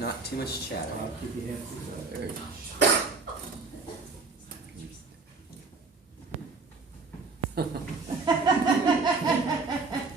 Not too much chatter. I'll keep your hands to Very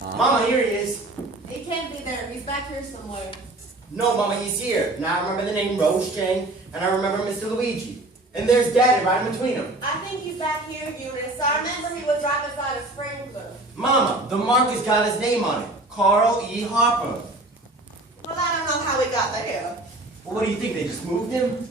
Mama, here he is. He can't be there. He's back here somewhere. No, Mama, he's here. Now I remember the name Rose Chang, and I remember Mr. Luigi. And there's Daddy right in between them. I think he's back here, Eunice. I remember he was right beside a sprinkler. Mama, the mark has got his name on it. Carl E. Harper. Well, I don't know how he got there. Well, what do you think? They just moved him?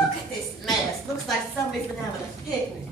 Look at this mess. Looks like somebody's been having a picnic.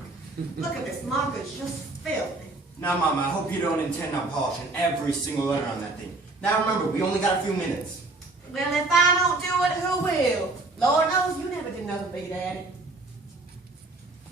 Look at this mark. It's just filthy. Now, Mama, I hope you don't intend on polishing every single letter on that thing. Now, remember, we only got a few minutes. Well, if I don't do it, who will? Lord knows you never did nothing big, Daddy.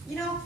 You know,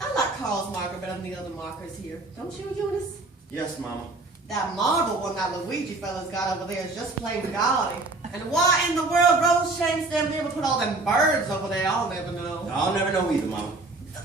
I like Carl's marker better than the other markers here. Don't you, Eunice? Yes, Mama. That marble one that Luigi fella's got over there is just plain gaudy. And why in the world Rose Chang's them able to put all them birds over there, I'll never know. I'll never know either, Mama.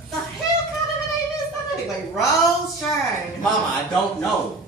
The hell kind of a name is that anyway? Rose Chang. Mama, I don't know.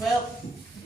Well,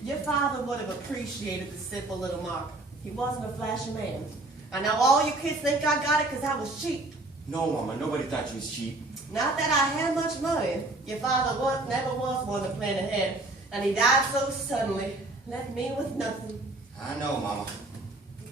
your father would have appreciated the simple little mark. He wasn't a flashy man. I know all you kids think I got it because I was cheap. No, Mama, nobody thought you was cheap. Not that I had much money. Your father never was one to plan ahead. And he died so suddenly, left me with nothing. I know, Mama.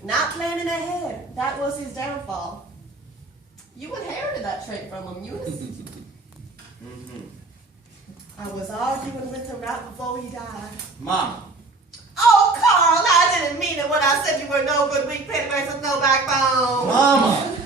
Not planning ahead. That was his downfall. You inherited that trait from him, Eunice. Mm-hmm. I was arguing with him right before he died. Mama. Oh, Carl, I didn't mean it when I said you were no good, weak pennyweights with no backbone. Mama!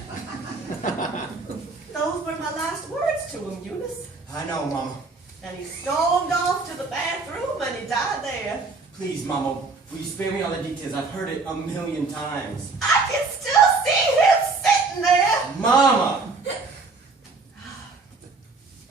Those were my last words to him, Eunice. I know, Mama. And he stormed off to the bathroom and he died there. Please, Mama, will you spare me all the details? I've heard it a million times. I can still see him sitting there. Mama!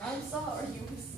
I'm sorry, Eunice.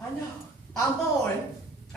I know. I'm bored.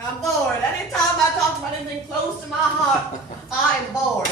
I'm bored. Anytime I talk about anything close to my heart, I'm bored.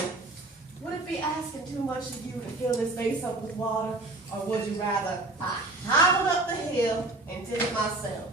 Would it be asking too much of you to fill this vase up with water? Or would you rather I hobbled up the hill and did it myself?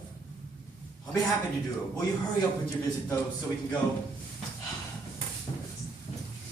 I'll be happy to do it. Will you hurry up with your visit, though, so we can go?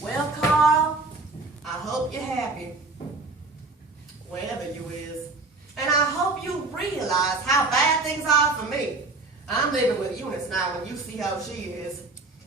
Well, Carl, I hope you're happy. Wherever you is. And I hope you realize how bad things are for me. I'm living with Eunice now and you see how she is.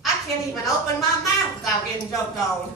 I can't even open my mouth without getting jumped on.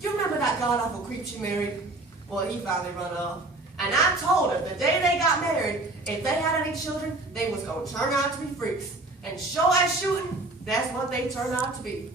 You remember that god-awful creep she married? Well, he finally run off. And I told her the day they got married, if they had any children, they was going to turn out to be freaks. And sure as shooting, that's what they turned out to be.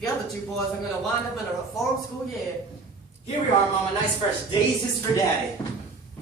The other two boys are going to wind up in a reform school yet. Here we are, Mama. Nice fresh daisies for Daddy.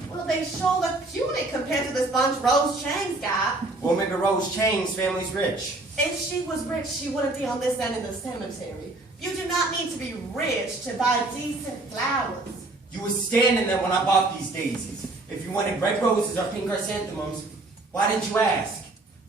Well, they sure look puny compared to this bunch Rose Chang's got. Well, maybe Rose Chang's family's rich. If she was rich, she wouldn't be on this end in the cemetery. You do not need to be rich to buy decent flowers. You were standing there when I bought these daisies. If you wanted red roses or pink chrysanthemums, why didn't you ask?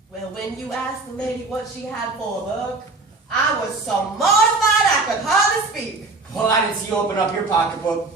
Well, when you asked the lady what she had for a look, I was so mortified I could hardly speak. Well, I didn't see you open up your pocketbook.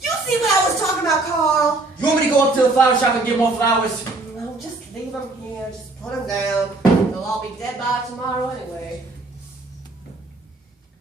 You see what I was talking about, Carl? You want me to go up to the flower shop and get more flowers? No, just leave them here. Just put them down. They'll all be dead by tomorrow anyway.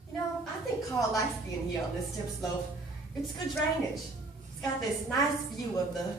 You know, I think Carl likes being here on this steep slope. It's good drainage. It's got this nice view of the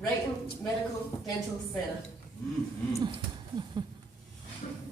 Rayton Medical Dental Center. Mm-hmm.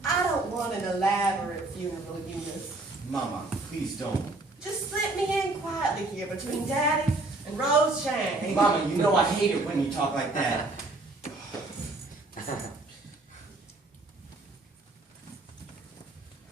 I don't want an elaborate funeral, Eunice. Mama, please don't. Just slip me in quietly here between Daddy and Rose Chang. Mama, you know I hate it when you talk like that.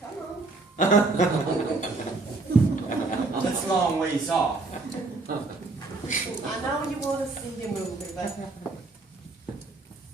Come on. That's a long ways off. I know you want to see your movie, but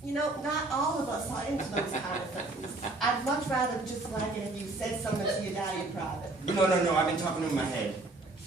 you know, not all of us are into those kind of things. I'd much rather just like it if you said something to your daddy in private. No, I've been talking in my head.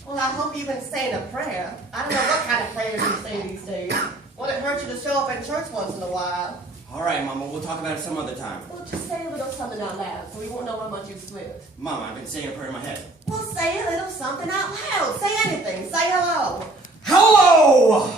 Well, I hope you've been saying a prayer. I don't know what kind of prayers you say these days. Would it hurt you to show up in church once in a while? All right, Mama, we'll talk about it some other time. Well, just say a little something out loud so we won't know how much you've slipped. Mama, I've been saying a prayer in my head. Well, say a little something out loud. Say anything. Say hello. Hello!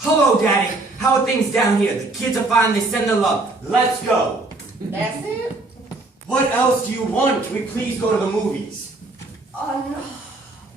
Hello, Daddy. How are things down here? The kids are fine. They send their love. Let's go. That's it? What else do you want? Can we please go to the movies? Oh no.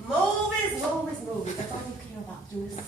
Movies, movies, movies. That's all you care about, Judas.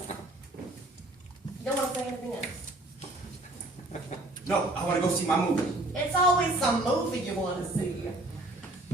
You don't want to say anything else? No, I want to go see my movie. It's always some movie you want to see.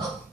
Oh.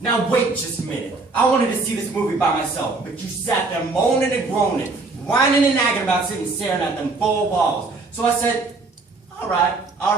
Now wait just a minute. I wanted to see this movie by myself, but you sat there moaning and groaning, whining and nagging about sitting staring at them 4 walls. So I said, all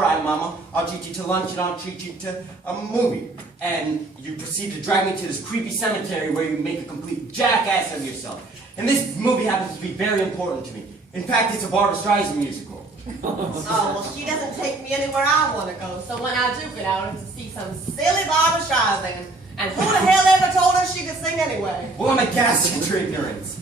right, Mama. I'll treat you to lunch and I'll treat you to a movie. And you proceed to drag me to this creepy cemetery where you make a complete jackass of yourself. And this movie happens to be very important to me. In fact, it's a Barbra Streisand musical. Oh, well, she doesn't take me anywhere I want to go. So when I do get out, it's to see some silly Barbra Streisand. And who the hell ever told her she could sing anyway? Well, I'm aghast at your ignorance.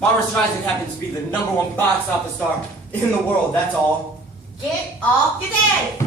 Barbra Streisand happens to be the #1 box office star in the world, that's all. Get off your daddy.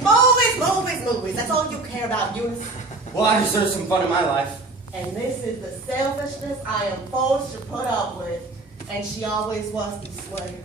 Movies, movies, movies. That's all you care about, Eunice. Well, I deserve some fun in my life. And this is the selfishness I am forced to put up with. And she always was this way.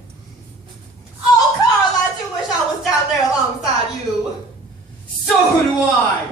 Oh, Carl, I do wish I was down there alongside you. So do I!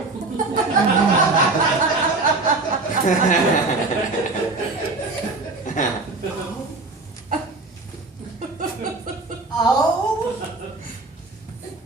Oh?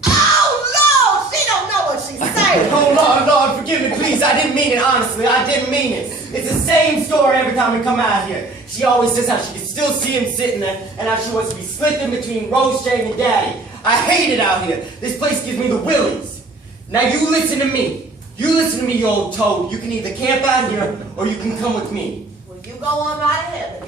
Oh, Lord, she don't know what she's saying. Oh, Lord, forgive me, please. I didn't mean it, honestly. I didn't mean it. It's the same story every time we come out here. She always says how she can still see him sitting there and how she wants to be slipped in between Rose Jane and Daddy. I hate it out here. This place gives me the willies. Now you listen to me. You listen to me, you old toad. You can either camp out here or you can come with me. Well, you go on right ahead then,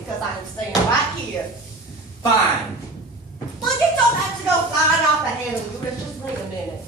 because I am staying right here. Fine. Well, you don't have to go flying off the handle, Eunice. Just wait a minute.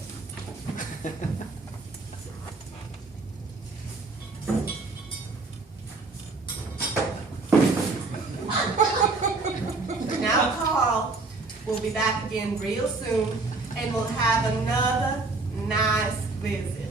Now, Carl, we'll be back again real soon, and we'll have another nice visit.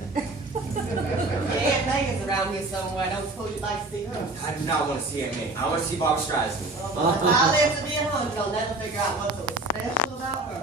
Aunt Megan's around here somewhere. I don't suppose you'd like to see her. I do not want to see Aunt May. I want to see Barbra Streisand. Well, but if I live to be 100, I'll never figure out what's so special about her.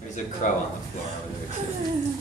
There's a crow on the floor over there too.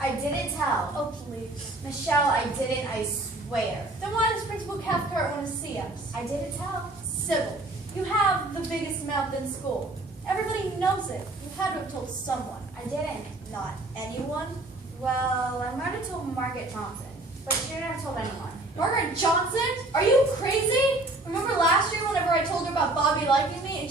I didn't tell. Oh, please. Michelle, I didn't, I swear. Then why does Principal Cathcart want to see us? I didn't tell. Sybil, you have the biggest mouth in school. Everybody knows it. You had to have told someone. I didn't. Not anyone? Well, I might have told Margaret Thompson, but she didn't have told anyone. Margaret Johnson? Are you crazy? Remember last year whenever I told her about Bobby liking me and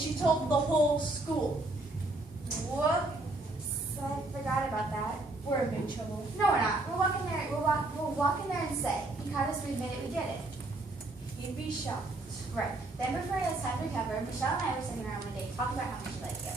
she told the whole school? Whoops. I forgot about that. We're in big trouble. No, we're not. We'll walk in there. We'll walk in there and say, because we admit it, we did it. You'd be shocked. Right. Then before it was time to recover, Michelle and I were sitting around one day talking about how much she liked you.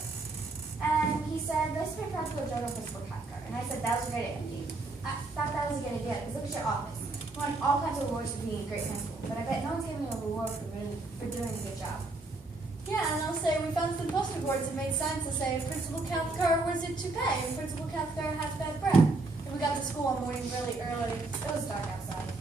And he said, let's pick Principal Joe to Principal Cathcart. And I said, that was a great idea. I thought that was a good idea, because look at your office. You won all kinds of awards for being a great principal, but I bet no one's giving you a reward for doing a good job. Yeah, and I'll say we found some poster boards that made signs to say Principal Cathcart was it to pay and Principal Cathcart has bad breath. And we got to school one morning really early. It was dark outside.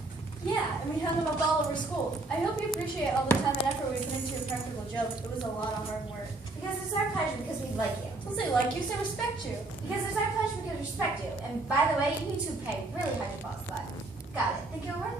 Yeah, and we hung them up all over school. I hope you appreciate all the time and effort we put into your practical joke. It was a lot of hard work. Because it's our pleasure, because we like you. Don't say like you, say respect you. Because it's our pleasure, because we respect you. And by the way, you need to pay really hard to boss that. Got it. Think it'll work?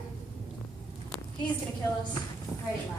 He's gonna kill us. Pretty much.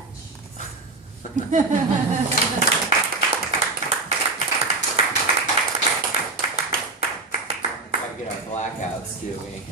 Gotta get our blackouts, do we?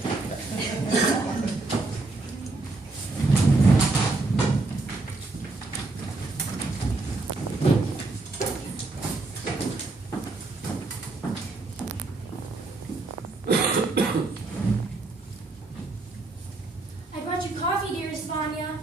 I brought you coffee, dearest Vanya.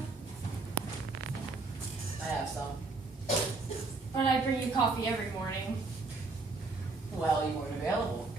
I have some. But I bring you coffee every morning. Well, you weren't available.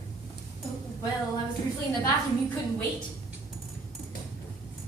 Well, I was briefly in the bathroom. You couldn't wait.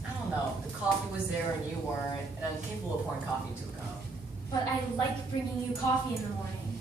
I don't know. The coffee was there and you weren't, and I'm capable of pouring coffee into a cup. But I like bringing you coffee in the morning.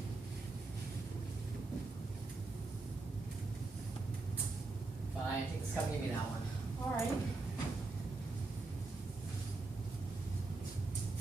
Fine, take this cup and give me that one. All right.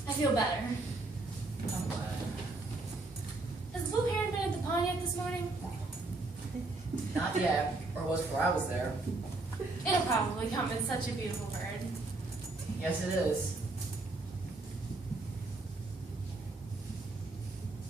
I feel better. I'm glad. Has Blue Heron been at the pond yet this morning? Not yet, or was before I was there. It'll probably come. It's such a beautiful bird. Yes, it is.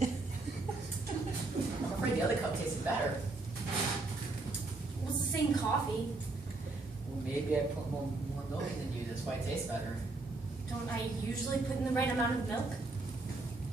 I'm afraid the other cup tasted better. Well, it's the same coffee. Well, maybe I put more milk in than you, that's why it tastes better. Don't I usually put in the right amount of milk?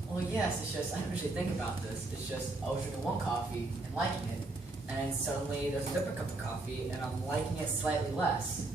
Well, yes, it's just, I don't usually think about this. It's just, I was drinking one coffee and liking it, and then suddenly there's a different cup of coffee, and I'm liking it slightly less.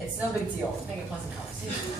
It's no big deal. It's making a pleasant conversation.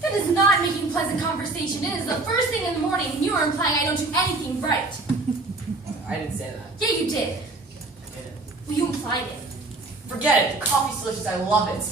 That is not making pleasant conversation. It is the first thing in the morning, and you are implying I don't do anything right. I didn't say that. Yeah, you did. I didn't. Well, you implied it. Forget it. The coffee's delicious. I love it.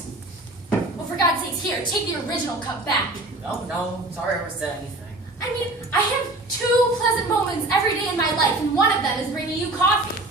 Well, for God's sakes, here, take the original cup back. No, sorry I ever said anything. I mean, I have 2 pleasant moments every day in my life, and one of them is bringing you coffee.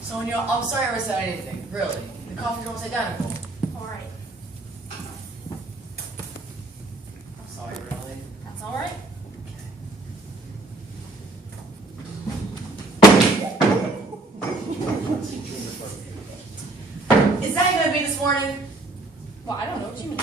Sonia, I'm sorry I ever said anything. Really. The coffee's almost identical. All right. I'm sorry, really. That's all right. Is that gonna be this morning? Well, I don't know what you mean.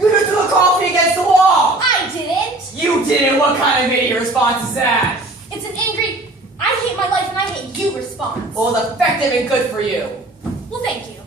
You just threw the coffee against the wall! I didn't. You didn't? What kind of idiot response is that? It's an angry, I hate my life and I hate you response. Well, it's effective and good for you. Well, thank you.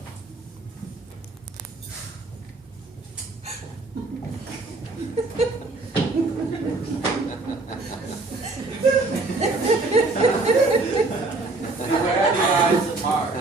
Beware the Ides of March.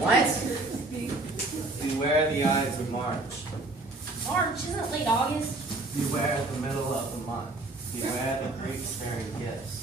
What? Beware the Ides of March. March, isn't it late August? Beware the middle of the month. Beware the Greeks bearing gifts.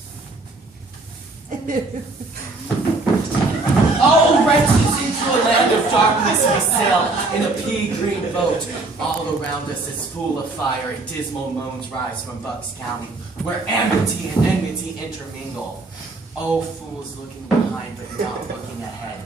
Oh, wretches, into a land of darkness we sail in a pea-green boat. All around us is full of fire, and dismal moans rise from Bucks County, where amity and enmity intermingle. O fools looking behind but not looking ahead,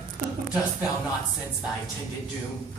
dost thou not sense thy attendant doom?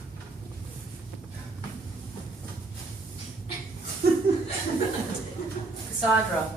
Cassandra,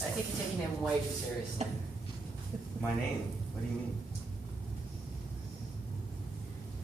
I think you're taking him way too seriously. My name? What do you mean?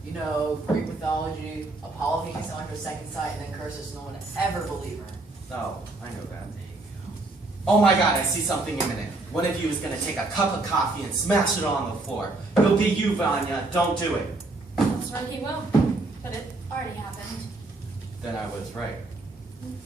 You know, Greek mythology, Apollo being Cassandra's second sight, and then curses no one ever believe her. Oh, I know that. Oh my god, I see something imminent. One of you is going to take a cup of coffee and smash it on the floor. It'll be you, Vanya. Don't do it. That's right, he will. But it already happened. Then I was right.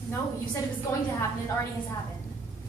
No, you said it was going to happen. It already has happened.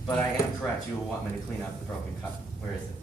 But I am correct. You will want me to clean up the broken cup. Where is it?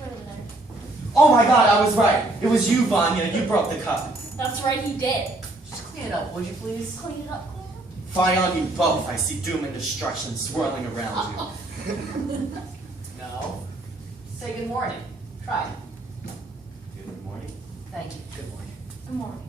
Right over there. Oh my god, I was right. It was you, Vanya. You broke the cup. That's right, he did. Just clean it up, would you please? Clean it up, clean it up. Fie on you both. I see doom and destruction swirling around you. No. Say good morning. Try it. Good morning. Thank you. Good morning. Good morning.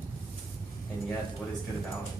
And yet, what is good about it?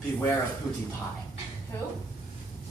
Beware of Pootie Pie. Who?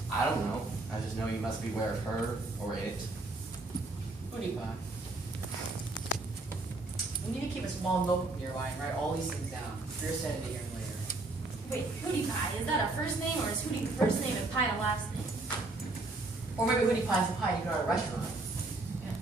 I don't know. I just know you must beware of her or it. Booty pie. We need to keep a small notebook nearby and write all these things down. You're sending it here and later. Wait, Hootie Pie, is that a first name or is Hootie the first name and Pie the last name? Or maybe Hootie Pie's a pie you go to a restaurant. Yeah.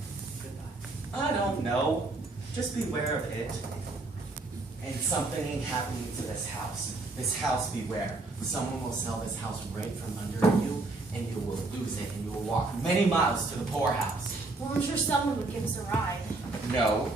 Goodbye. I don't know. Just beware of it. And something ain't happening to this house. This house, beware. Someone will sell this house right from under you, and you will lose it, and you will walk many miles to the poorhouse. Well, I'm sure someone would give us a ride. No,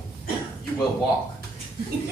you will walk. And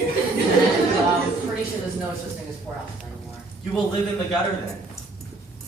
I'm pretty sure there's no such thing as poorhouses anymore. You will live in the gutter then.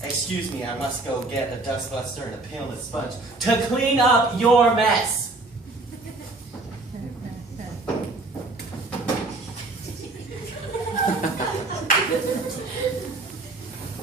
Excuse me, I must go get a dustbuster and a pail and a sponge to clean up your mess.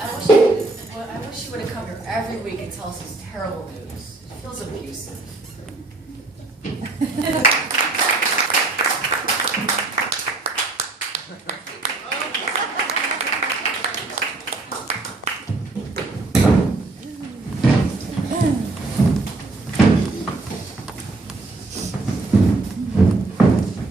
I wish you would have come here every week and tell us this terrible news. It feels abusive.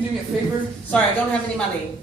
can do me a favor? Sorry, I don't have any money.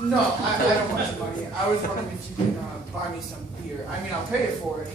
No, I don't want your money. I was wondering if you can buy me some beer. I mean, I'll pay you for it.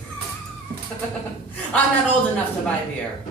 I'm not old enough to buy beer.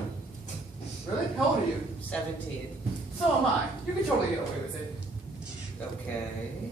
Really? How old are you? 17. So am I. You can totally get away with it. Okay.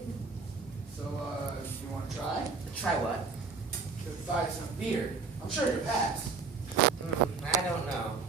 So, you want to try? Try what? To buy some beer. I'm sure you'll pass. I don't know.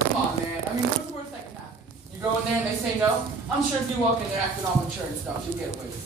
Come on, man. I mean, what's the worst that can happen? You go in there and they say no? I'm sure if you walk in there acting all mature and stuff, you'll get away with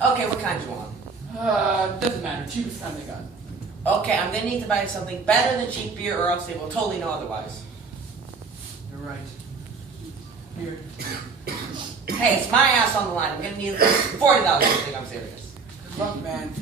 it. Okay, what kind do you want? Doesn't matter. Cheapest kind they got. Okay, I'm gonna need to buy something better than cheap beer or else they will totally know otherwise. You're right. Here. Hey, it's my ass on the line. I'm gonna need $40 if you think I'm serious. Good luck, man.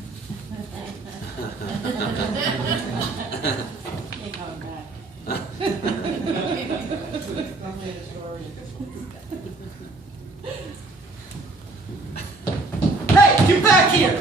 Hey, get back here!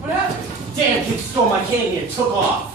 What happened? Damn kid stole my candy and took off.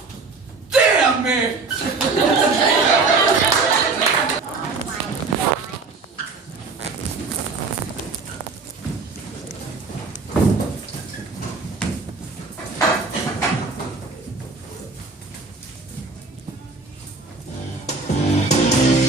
Damn, man!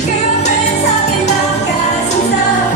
Girlfriends talking about guys and stuff.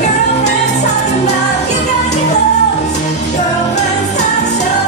Girlfriends talking about you got your clothes. Girlfriends talk show.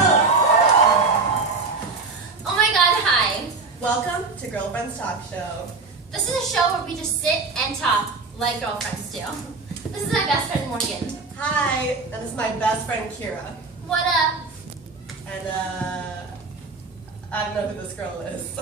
Oh my god, hi. Welcome to Girlfriends Talk Show. This is a show where we just sit and talk like girlfriends do. This is my best friend Morgan. Hi, and this is my best friend Kira. What up? And I don't know who this girl is.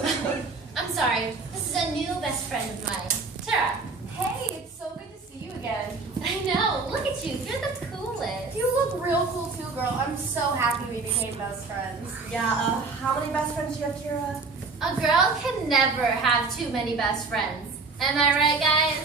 I'm sorry. This is a new best friend of mine. Tara. Hey, it's so good to see you again. I know. Look at you. You're the coolest. You look real cool too, girl. I'm so happy we became best friends. Yeah, how many best friends do you have, Kira? A girl can never have too many best friends. Am I right, guys?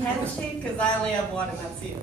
Can she? Because I only have one, and that's you.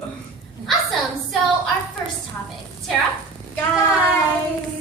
Awesome. So, our first topic. Tara? Guys!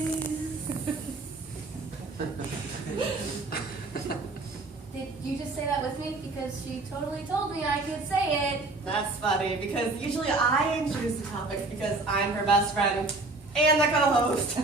Did you just say that with me? Because she totally told me I could say it. That's funny, because usually I introduce the topics because I'm her best friend and the co-host.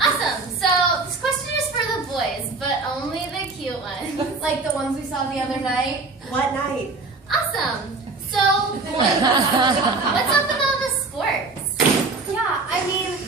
Awesome. So, this question is for the boys, but only the cute ones. Like the ones we saw the other night. What night? Awesome. So, boys, what's up with all the sports? Yeah, I mean,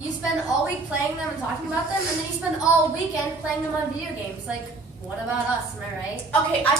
you spend all week playing them and talking about them, and then you spend all weekend playing them on video games. Like, what about us, am I right? Okay, I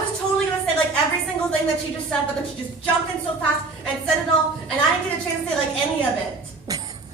was totally gonna say like every single thing that she just said, but then she just jumped in so fast and said it all, and I didn't get a chance to say like any of it.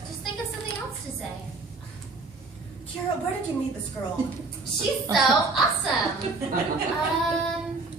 Just think of something else to say. Kira, where did you meet this girl? She's so awesome.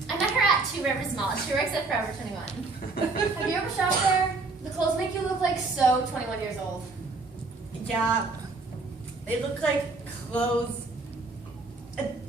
I met her at Two Rivers Mall. She works at Forever 21. Have you ever shopped there? The clothes make you look like so 21 years old. Yeah, they look like clothes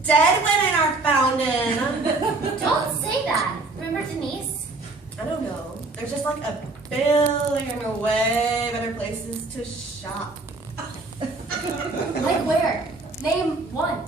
dead women are found in. Don't say that. Remember Denise? I don't know. There's just like a billion way better places to shop. Like where? Name one.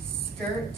Skirt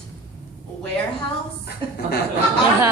warehouse. Our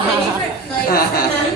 favorite place,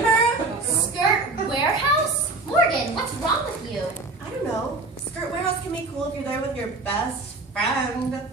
remember? Skirt warehouse? Morgan, what's wrong with you? I don't know. Skirt warehouse can be cool if you're there with your best friend.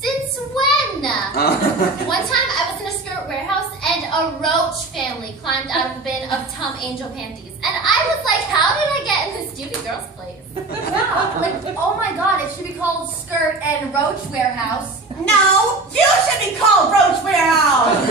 Since when? One time I was in a skirt warehouse and a roach family climbed out of a bin of Tom Angel panties. And I was like, how did I get in this stupid girl's place? Yeah, like, oh my god, it should be called Skirt and Roach Warehouse. No, you should be called Roach Warehouse.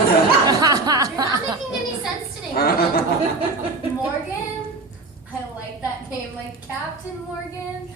You're not making any sense today, Morgan. Morgan? I like that name, like Captain Morgan.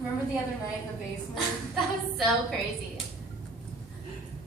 Remember the other night in the basement? That was so crazy.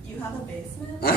You have a basement? So,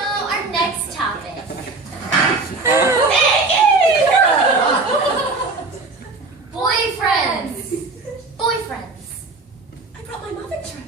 our next topic. Boyfriends. Boyfriends. I brought my muffin tray.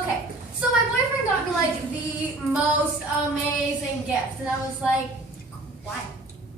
Okay, so my boyfriend got me like the most amazing gift, and I was like, why?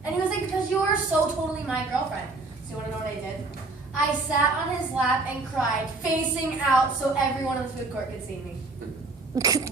And he was like, because you're so totally my girlfriend. So you want to know what I did? I sat on his lap and cried, facing out so everyone in the food court could see me.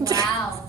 Wow.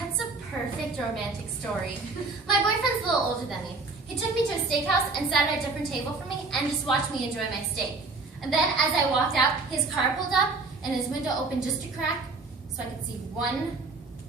That's a perfect romantic story. My boyfriend's a little older than me. He took me to a steakhouse and sat at a different table from me and just watched me enjoy my steak. And then as I walked out, his car pulled up and his window opened just a crack so I could see one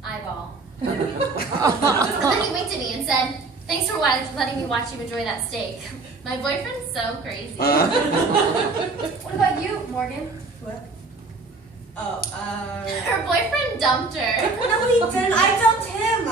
eyeball. And then he winked at me and said, "Thanks for letting me watch you enjoy that steak." My boyfriend's so crazy. What about you, Morgan? What? Her boyfriend dumped her. No, he didn't. I dumped him.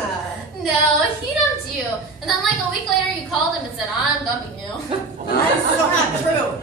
No, he dumped you. And then like a week later you called him and said, "I'm dumping you." That's so not true.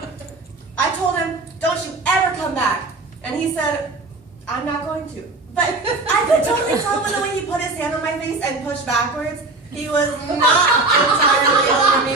I told him, "Don't you ever come back." And he said, "I'm not going to." But I could totally tell by the way he put his hand on my face and pushed backwards. He was not entirely over me.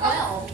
Well,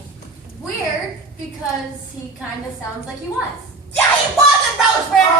weird, because he kind of sounds like he was. Yeah, he was a roach bear.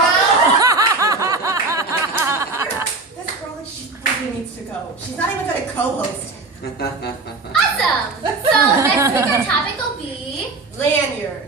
This girl, she really needs to go. She's not even going to co-host. Awesome! So next week our topic will be Lanyards.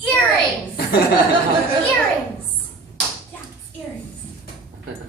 earrings. Earrings. Yeah, it's earrings.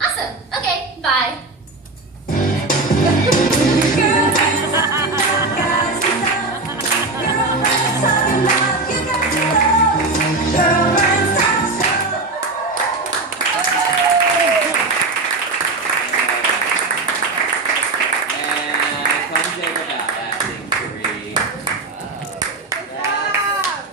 Awesome. Okay, bye.